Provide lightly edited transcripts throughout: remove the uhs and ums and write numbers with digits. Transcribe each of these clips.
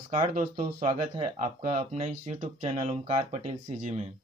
नमस्कार दोस्तों, स्वागत है आपका अपने इस YouTube channel Omkar Patel CG में।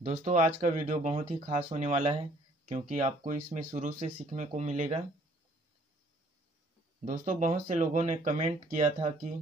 दोस्तों, आज का वीडियो बहुत ही खास होने वाला है क्योंकि आपको इसमें शुरू से सीखने को मिलेगा। दोस्तों, बहुत से लोगों ने कमेंट किया था कि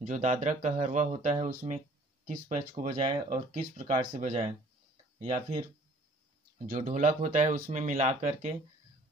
जो दादरा का हरवा होता है उसमें किस पैच को बजाएं और किस प्रकार से बजाएं, या फिर जो ढोलक होता है उसमें मिला करके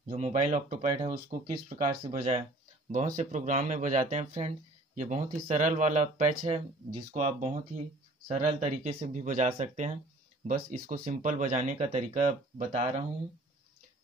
जो मोबाइल ऑक्टोपैड है उसको किस प्रकार से बजाएं। बहुत से प्रोग्राम में बजाते हैं फ्रेंड। ये बहुत ही सरल वाला पैच है जिसको आप बहुत ही सरल तरीके से भी बजा सकते हैं। बस इसको सिंपल बजाने का तरीका बता रहा हूँ।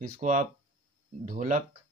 इसको आप ढोलक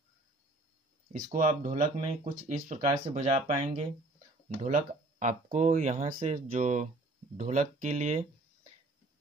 में कुछ इस प्रकार से बजा पाएंगे। ढोलक आपको यहाँ से जो ढोलक के लिए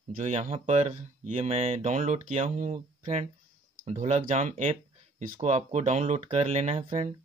जो यहाँ पर ये मैं डाउनलोड किया हूँ फ्रेंड, ढोलक जाम ऐप, इसको आपको डाउनलोड कर लेना है फ्रेंड।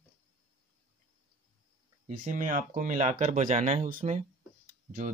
इसी में आपको मिलाकर बजाना है। उसमें जो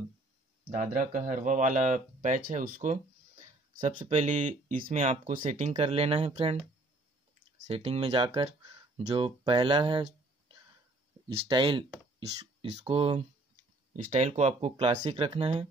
दादरा का हरवा वाला पैच है उसको सबसे पहले इसमें आपको सेटिंग कर लेना है फ्रेंड। सेटिंग में जाकर जो पहला है स्टाइल, इसको स्टाइल को आपको क्लासिक रखना है,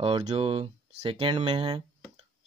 और जो सेकंड में है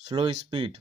स्लो स्पीड,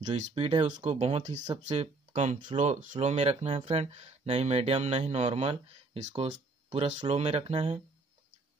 जो स्पीड है उसको बहुत ही सबसे कम स्लो में रखना है फ्रेंड, नहीं मीडियम नहीं नॉर्मल, इसको पूरा स्लो में रखना है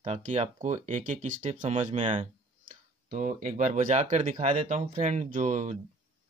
ताकि आपको एक एक स्टेप समझ में आए। तो एक बार बजा कर दिखा देता हूँ फ्रेंड, जो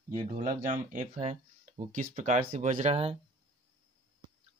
ये ढोलक जाम ऐप है वो किस प्रकार से बज रहा है।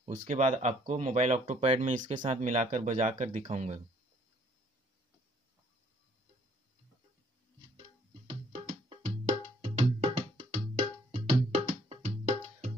उसके बाद आपको मोबाइल ऑक्टोपैड में इसके साथ मिलाकर बजा कर दिखाऊंगा।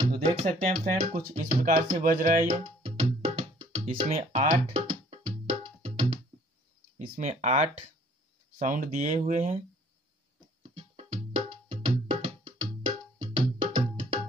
तो देख सकते हैं फ्रेंड, कुछ इस प्रकार से बज रहा है ये। इसमें 8 साउंड दिए हुए हैं।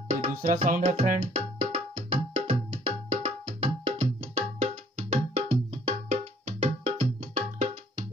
ये दूसरा साउंड है फ्रेंड,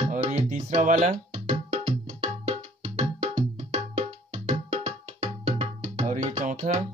और ये तीसरा वाला, और ये चौथा,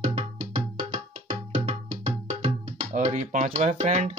और ये पांचवा है फ्रेंड,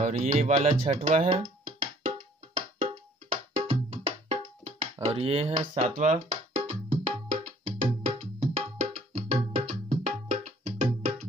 और ये वाला छठवा है, और ये है सातवां,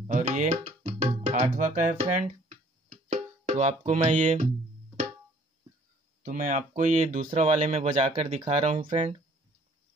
और ये 8वां का है फ्रेंड। तो मैं आपको ये दूसरा वाले में बजाकर दिखा रहा हूँ फ्रेंड,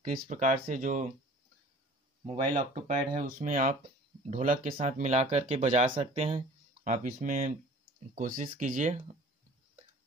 किस प्रकार से जो मोबाइल ऑक्टोपैड है उसमें आप ढोलक के साथ मिला करके बजा सकते हैं। आप इसमें कोशिश कीजिए,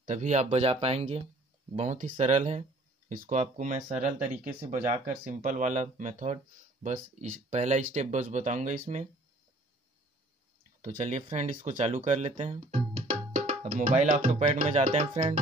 तभी आप बजा पाएंगे। बहुत ही सरल है। इसको आपको मैं सरल तरीके से बजाकर सिंपल वाला मेथड, बस पहला स्टेप बस बताऊंगा इसमें। तो चलिए फ्रेंड, इसको चालू कर लेते हैं। अब मोबाइल ऑक्टोपैड में जाते हैं फ्रेंड।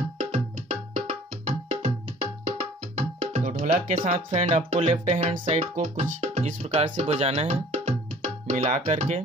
तो ढोलक के साथ फ्रेंड आपको लेफ्ट हैंड साइड को कुछ इस प्रकार से बजाना है मिला करके।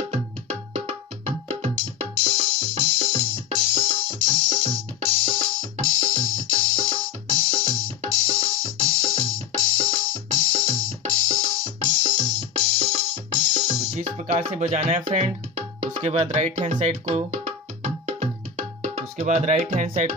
कुछ इस प्रकार से बजाना है फ्रेंड। उसके बाद राइट हैंड साइड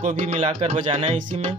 को भी मिलाकर बजाना है इसी में।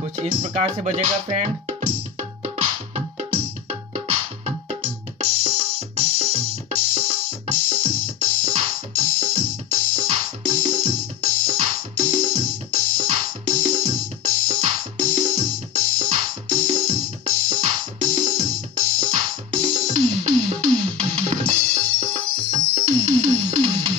कुछ इस प्रकार से बजेगा फ्रेंड।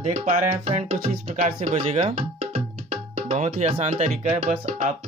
देख पा रहे हैं फ्रेंड, कुछ इस प्रकार से बजेगा। बहुत ही आसान तरीका है। बस आप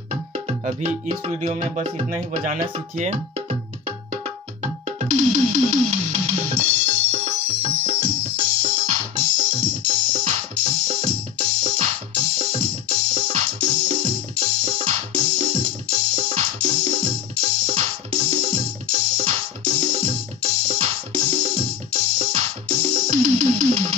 अभी इस वीडियो में बस इतना ही बजाना सीखिए।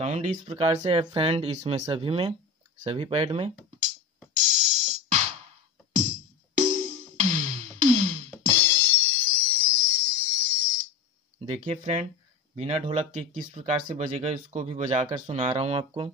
साउंड इस प्रकार से है फ्रेंड, इसमें सभी पैड में। देखिए फ्रेंड, बिना ढोलक के किस प्रकार से बजेगा, इसको भी बजाकर सुना रहा हूँ आपको।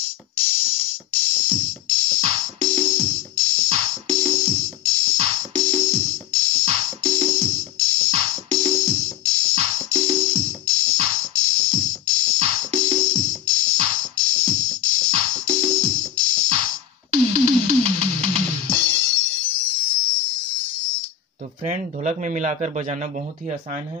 तो फ्रेंड, ढोलक में मिलाकर बजाना बहुत ही आसान है।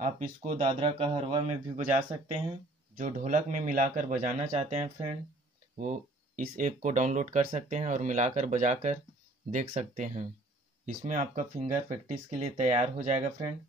आप इसको दादरा का हरवा में भी बजा सकते हैं। जो ढोलक में मिलाकर बजाना चाहते हैं फ्रेंड, वो इस ऐप को डाउनलोड कर सकते हैं और मिलाकर बजाकर देख सकते हैं। इसमें आपका फिंगर प्रैक्टिस के लिए तैयार हो जाएगा फ्रेंड।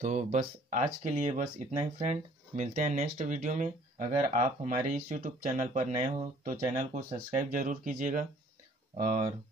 तो बस आज के लिए बस इतना ही फ्रेंड, मिलते हैं नेक्स्ट वीडियो में। अगर आप हमारे इस यूट्यूब चैनल पर नए हो तो चैनल को सब्सक्राइब ज़रूर कीजिएगा और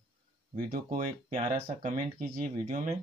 वीडियो को एक प्यारा सा कमेंट कीजिए वीडियो में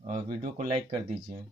और वीडियो को लाइक कर दीजिए।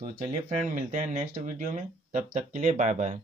तो चलिए फ्रेंड, मिलते हैं नेक्स्ट वीडियो में, तब तक के लिए बाय बाय।